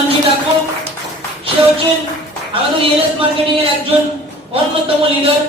মঞ্চে ডাকবো। সে হচ্ছেন আমাদের ইএলএস মার্কেটিং এর একজন অন্যতম leader,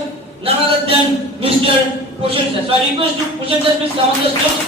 none other than Mr. Poshan sir. So I request you, Poshan sir, please come on the stage.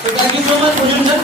So thank you so much, Poshan sir.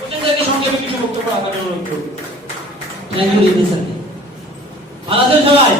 Poshan sir के সংক্ষেপে কিছু বক্তব্য রাখার জন্য অনুরোধ করব। থ্যাংক ইউ রিদি স্যার। ভালো আছেন সবাই?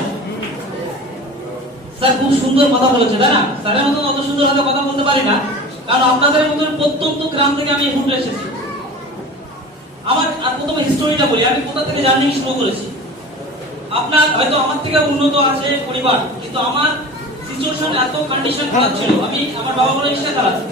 স্যার খুব সুন্দর কথা বলেছে, তাই না? স্যারের মতন অত সুন্দর হয়তো কথা বলতে পারি না, কারণ আপনাদের মতন প্রত্যন্ত গ্রাম থেকে আমি এখানে এসেছি। আমার আর প্রথমে হিস্টোরিটা বলি, আমি কোথা থেকে জার্নি শুরু করেছি। আপনার হয়তো আমার থেকে উন্নত আছে পরিবার, কিন্তু আমার সিচুয়েশন এত কন্ডিশন খারাপ ছিল, আমি আমার বাবা বলে রিক্সা চালাচ্ছি,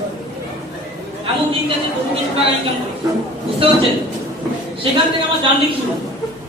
এমন দিন গেছে ২০ টাকা ইনকাম করি, বুঝতে পারছেন? সেখান থেকে আমার জার্নি শুরু।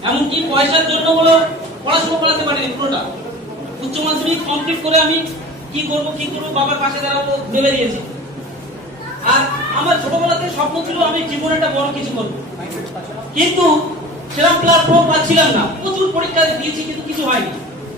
এমনকি পয়সার জন্য বলো পড়াশোনা করাতে পারিনি পুরোটা। উচ্চ মাধ্যমিক কমপ্লিট করে আমি কি করব বাবার পাশে দাঁড়াবো ভেবে দিয়েছি। আর আমার ছোটবেলাতে স্বপ্ন ছিল আমি জীবনে একটা বড় কিছু করব, কিন্তু সেরকম প্ল্যাটফর্ম পাচ্ছিলাম না। প্রচুর পরীক্ষা দিয়েছি কিন্তু কিছু হয়নি,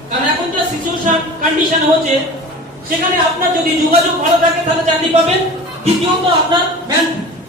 কারণ এখন যা সিচুয়েশন কন্ডিশন হচ্ছে, সেখানে আপনার যদি যোগাযোগ ভালো থাকে তাহলে চাকরি পাবেন, দ্বিতীয়ত আপনার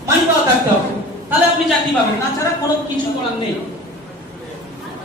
মানি পাওয়া থাকতে হবে, তাহলে আপনি চাকরি পাবেন, তাছাড়া কোনো কিছু করার নেই।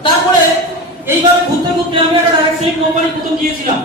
তারপরে এইভাবে ঘুরতে ঘুরতে আমি একটা ডাইরেক্ট সেলিং কোম্পানি প্রথম গিয়েছিলাম,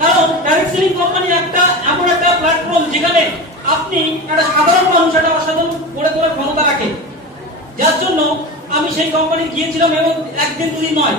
কারণ ডাইরেক্ট সেলিং কোম্পানি একটা এমন একটা প্ল্যাটফর্ম যেখানে আপনি একটা সাধারণ মানুষ একটা অসাধারণ করে তোলার ক্ষমতা রাখে, যার জন্য আমি সেই কোম্পানি গিয়েছিলাম এবং একদিন দুদিন নয়,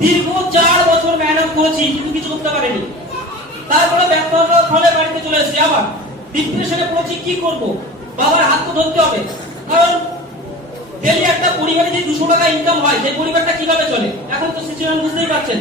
দীর্ঘ 4 বছর মেহনত করেছি, কিন্তু কিছু করতে পারিনি। তারপরে ব্যর্থতার ফলে বাড়িতে চলে এসেছি, আবার ডিপ্রেশনে পড়েছি, কি করব? বাবার হাত তো ধরতে হবে, কারণ ডেলি একটা পরিবারে যে 200 টাকা ইনকাম হয়, সেই পরিবারটা কিভাবে চলে? এখন তো সিচুয়েশন বুঝতেই পারছেন।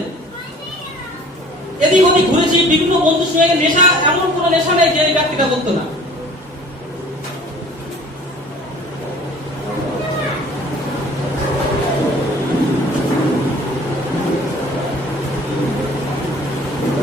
এদিক ওদিক ঘুরেছি, বিভিন্ন বন্ধুর সঙ্গে নেশা, এমন কোনো নেশা নেই যে এই ব্যক্তিটা করতো না।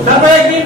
তারপরে একদিন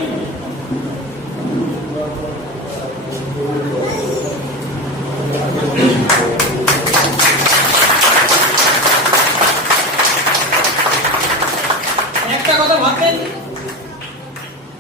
একটা কথা ভাববেন,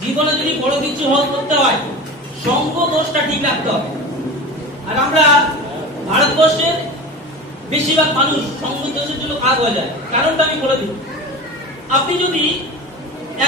জীবনে যদি বড় কিছু করতে হয়, সঙ্গ দোষটা ঠিক রাখতে হবে। আর আমরা ভারতবর্ষের বেশিরভাগ মানুষ সঙ্গ দোষের জন্য খারাপ হয়ে যায়। কারণটা আমি বলে দিই, আপনি যদি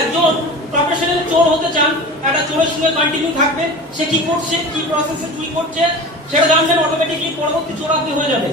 একজন প্রফেশনাল চোর হতে চান, একটা চোরের সঙ্গে কন্টিনিউ থাকবে, সে কি করছে, কি প্রসেসে চুরি করছে সেটা জানবেন, অটোমেটিকলি পরবর্তী চোর আপনি হয়ে যাবে,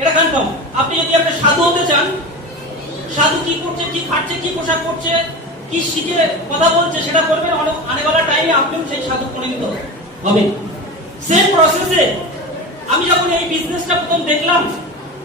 এটা কনফার্ম। আপনি যদি একটা সাধু হতে চান, সাধু কি করছে, কি খাচ্ছে, কি পোশাক করছে, কি শিখে কথা বলছে সেটা করবেন, আনেওয়ালা টাইমে আপনিও সেই সাধু পরিণত হবে। সেম প্রসেসে আমি যখন এই বিজনেসটা প্রথম দেখলাম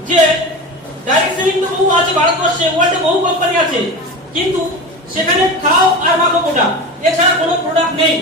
যে ডাইরেক্ট সেলিং তো বহু আছে ভারতবর্ষে, ওয়ার্ল্ডে বহু কোম্পানি আছে, কিন্তু সেখানে খাও আর মাখো প্রোডাক্ট, এছাড়া কোনো প্রোডাক্ট নেই।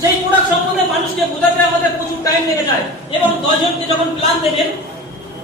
সেই প্রোডাক্ট সম্বন্ধে মানুষকে বোঝাতে আমাদের প্রচুর টাইম লেগে যায়, এবং 10 জনকে যখন প্ল্যান দেবেন,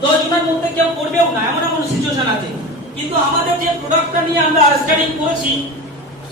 10 জনের মধ্যে কেউ করবেও না, এমন এমন সিচুয়েশন আছে। কিন্তু আমাদের যে প্রোডাক্টটা নিয়ে আমরা স্টাডিং করেছি,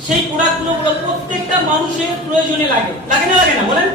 সেই প্রোডাক্টগুলো প্রত্যেকটা মানুষের প্রয়োজনে লাগে, লাগে না বলেন?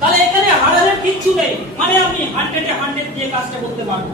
তাহলে এখানে হারানোর কিচ্ছু নেই, মানে আমি 100-এ 100 দিয়ে কাজটা করতে পারবো।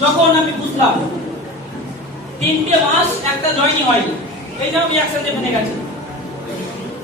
যখন আমি বুঝলাম 3টে মাস একটা জয়েনি হয়নি, এই যে আমি একসাথে মেনে গেছি,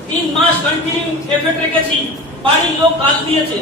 3 মাস কন্টিনিউ এফেক্ট রেখেছি, বাড়ির লোক গাল দিয়েছে,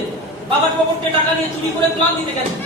বাবার পকেটে টাকা নিয়ে চুরি করে প্ল্যান দিতে গেছে,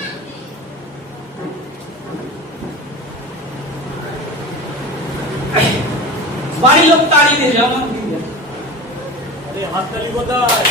বাড়ির লোক তাড়িয়ে দিয়েছে, আমার হাততালি কোথায়?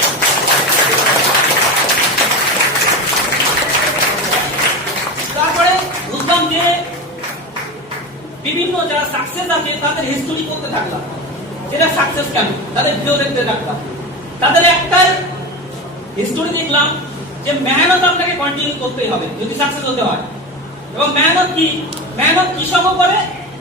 তারপরে বুঝলাম যে বিভিন্ন যারা সাকসেস আছে তাদের হিস্টোরি করতে থাকলাম, যেটা সাকসেস কেন, তাদের ভিডিও দেখতে থাকলাম, তাদের একটাই হিস্টোরি দেখলাম যে মেহনত আপনাকে কন্টিনিউ করতেই হবে যদি সাকসেস হতে হয়। এবং মেহনত কি, মেহনত কৃষকও করে,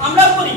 আমরাও করি,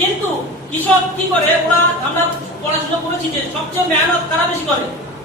কিন্তু কৃষক কি করে, ওরা আমরা পড়াশোনা করেছি যে সবচেয়ে মেহনত কারা বেশি করে,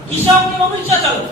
কৃষক এবং রিক্সা চালক।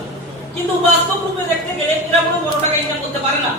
কিন্তু বাস্তব রূপে দেখতে গেলে এরা কোনো বড় টাকা ইনকাম করতে পারে না।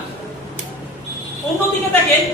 অন্যদিকে দেখেন,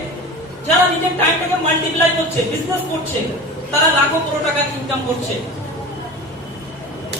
যারা নিজের টাইমটাকে মাল্টিপ্লাই করছে, বিজনেস করছে, তারা লাখো কোটি টাকা ইনকাম করছে।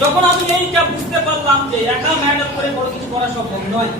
যখন আমি এইটা বুঝতে পারলাম যে একা মেহনত করে বড় কিছু করা সম্ভব নয়,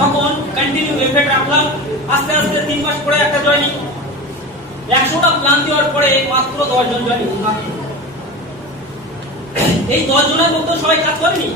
তখন কন্টিনিউ এফেক্ট রাখলাম। আস্তে আস্তে 3 মাস পরে একটা জয়েনিং, 100টা প্ল্যান দেওয়ার পরে মাত্র 10 জন জয়েনিং। এই 10 জনের মধ্যে সবাই কাজ করেনি,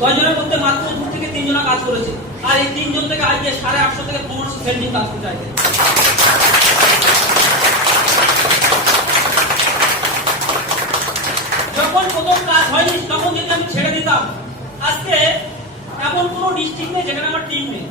10 জনের মধ্যে মাত্র 2 থেকে 3 জন কাজ করেছে, আর এই 3 জন থেকে আজকে 850 থেকে 1500 সেন্টিং কাজ করতে আছে। যখন প্রথম কাজ হয়নি তখন যদি আমি ছেড়ে দিতাম, আজকে এমন কোন ডিস্ট্রিক্ট নেই যেখানে আমার টিম নেই।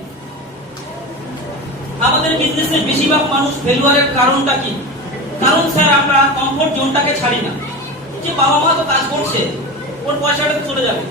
আমাদের বিজনেসে বেশিরভাগ মানুষ ফেলিওরের কারণটা কি? কারণ স্যার আমরা কমফোর্ট জোনটাকে ছাড়ি না। যে বাবা মা তো কাজ করছে, ওর পয়সাটা চলে যাবে,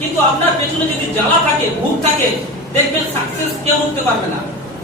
কিন্তু আপনার পেছনে যদি জ্বালা থাকে, ভূত থাকে, দেখবেন সাকসেস কেউ উঠতে পারবে না।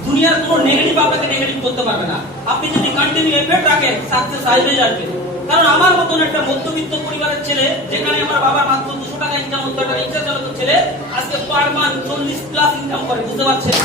দুনিয়ার কোনো নেগেটিভ আপনাকে নেগেটিভ করতে পারবে না। আপনি যদি কন্টিনিউ এফর্ট রাখেন, সাকসেস আসবে যাবে। কারণ আমার মতন একটা মধ্যবিত্ত পরিবারের ছেলে, যেখানে আমার বাবা মাত্র 200 টাকা ইনকাম করতে একটা রিক্সা চালাতো ছেলে, আজকে পার মান্থ 40 প্লাস ইনকাম করে, বুঝতে পারছেন?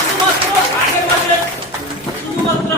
শুধুমাত্র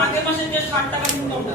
আগের মাসে যে 60 টাকা ইনকামটা,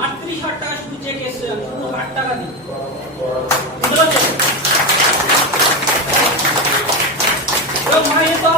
38-60 টাকা শুধু চেক এসেছে, শুধু 8 টাকা দিয়ে, বুঝতে পারছেন? মায়ের তো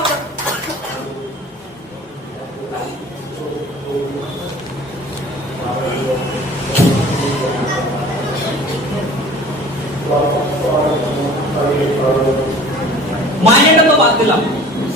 মাইনেটা তো বাদ দিলাম,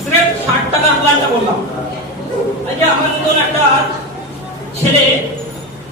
সিরেফ 60 টাকার প্ল্যানটা বললাম। এই যে আমার মতন একটা ছেলে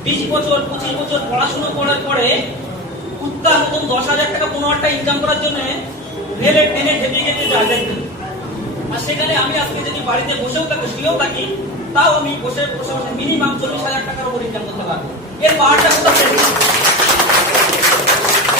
20 বছর 25 বছর পড়াশোনা করার পরে কুত্তার মতন 10,000 টাকা 15 টাকা ইনকাম করার জন্য রেলে ট্রেনে খেতে খেতে যায়, আর সেখানে আমি আজকে যদি বাড়িতে বসেও থাকি, শুয়েও থাকি, তাও আমি বসে বসে মিনিমাম 40,000 টাকার উপর ইনকাম করতে পারবো। এর পাওয়ারটা কোথা থেকে?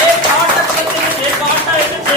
এই পাওয়ারটা কোথা থেকে? এই পাওয়ারটা এসেছে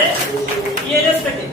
ইএলএস থেকে।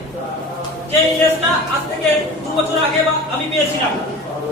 যে ইএলএসটা আজ থেকে 2 বছর আগে আমি পেয়েছিলাম,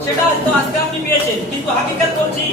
সেটা তো আজকে আপনি পেয়েছেন। কিন্তু হাকিকত বলছি,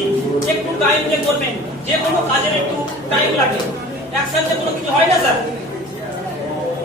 একটু টাইম দিয়ে করবেন। যে কোনো কাজের একটু টাইম লাগে, একসাথে কোনো কিছু হয় না স্যার,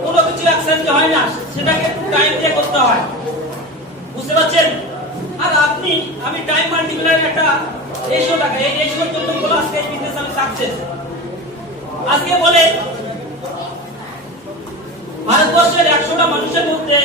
কোনো কিছু একসাথে হয় না, সেটাকে একটু টাইম দিয়ে করতে হয়, বুঝতে পারছেন? আর আমি টাইম মাল্টিপ্লায়ার একটা রেশিও থাকে, এই রেশিওর জন্য বলে আজকে এই বিজনেস আমি সাকসেস। আজকে বলে ভারতবর্ষের 100টা মানুষের মধ্যে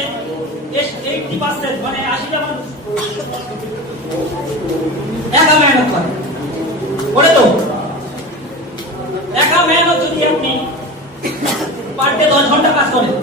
80% মানে 80টা মানুষ একা মেহনত করে তো একা মেহনত যদি আপনি পার ডে 10 ঘন্টা কাজ করেন,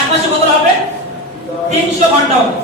এক মাসে কত হবে? 300 ঘন্টা হবে।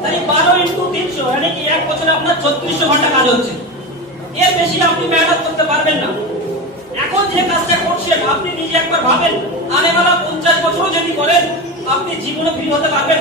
তাহলে 12 ইনটু 300 মানে কি এক বছরে আপনার 3600 ঘন্টা কাজ হচ্ছে। এর বেশি আপনি মেহনত করতে পারবেন না। এখন যে কাজটা করছেন, আপনি নিজে একবার ভাবেন, আনেওয়ালা 50 বছরও যদি করেন, আপনি জীবনে ফ্রি হতে পারবেন?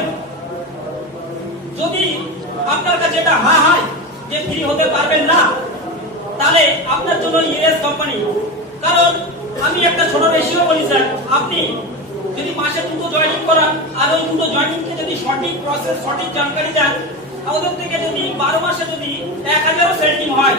যদি আপনার কাছে এটা হয় যে ফ্রি হতে পারবেন না, তাহলে আপনার জন্য ইএস কোম্পানি। কারণ আমি একটা ছোট রেশিও বলি স্যার, আপনি যদি মাসে 2 জয়েনিং করান, আর ওই 2 জয়েনিং কে যদি সঠিক প্রসেস, সঠিক জানকারি দেন, আমাদের থেকে যদি 12 মাসে যদি 1000 সেন্টিং হয়,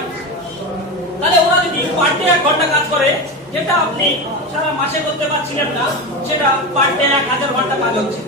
তাহলে ওরা যদি পার ডে 1 ঘন্টা কাজ করে, যেটা আপনি সারা মাসে করতে পারছিলেন না, সেটা পার ডে 1000 ঘন্টা কাজ হচ্ছে।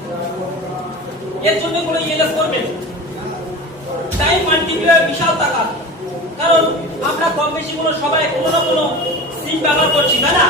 এর জন্য কোনো ইএলএস করবেন। টাইম মাল্টিপ্লায়ার বিশাল টাকা। কারণ আমরা কম বেশি কোনো সবাই কোনো না কোনো সিম ব্যবহার করছি, তাই না?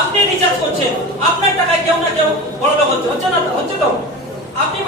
আপনি রিচার্জ করছেন, আপনার টাকায় কেউ না কেউ বড়লোক হচ্ছে না? হচ্ছে তো। আপনি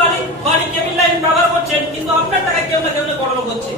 বাড়ি কেবল লাইন ব্যবহার করছেন, কিন্তু আপনার টাকায় কেউ না কেউ বড়লোক হচ্ছে।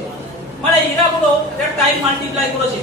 মানে এরা হলো টাইম মাল্টিপ্লাই করেছে,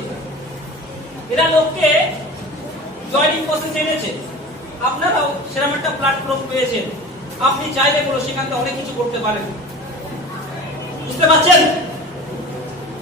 এরা লোককে জয়েনিং প্রসেস এনেছে। আপনারাও সেরকম একটা প্ল্যাটফর্ম পেয়েছেন, আপনি চাইলে কোনো সেখান থেকে অনেক কিছু করতে পারেন। বুঝতে পারছেন?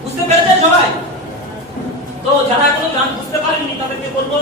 বুঝতে পেরেছেন সবাই? তো যারা এখনো বুঝতে পারেননি, তাদেরকে বলবো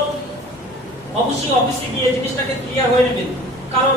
অবশ্যই অফিসে গিয়ে জিনিসটাকে ক্লিয়ার হয়ে নেবেন। কারণ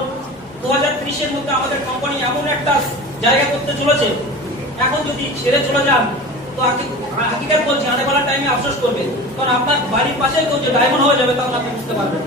2030-এর মধ্যে আমাদের কোম্পানি এমন একটা জায়গা করতে চলেছে, এখন যদি ছেড়ে চলে যান, তো হাকিকত বলছি আনেওয়ালা টাইমে আফসোস করবে। কারণ আপনার বাড়ির পাশে কেউ যে ডায়মন্ড হয়ে যাবে, তখন আপনি বুঝতে পারবেন।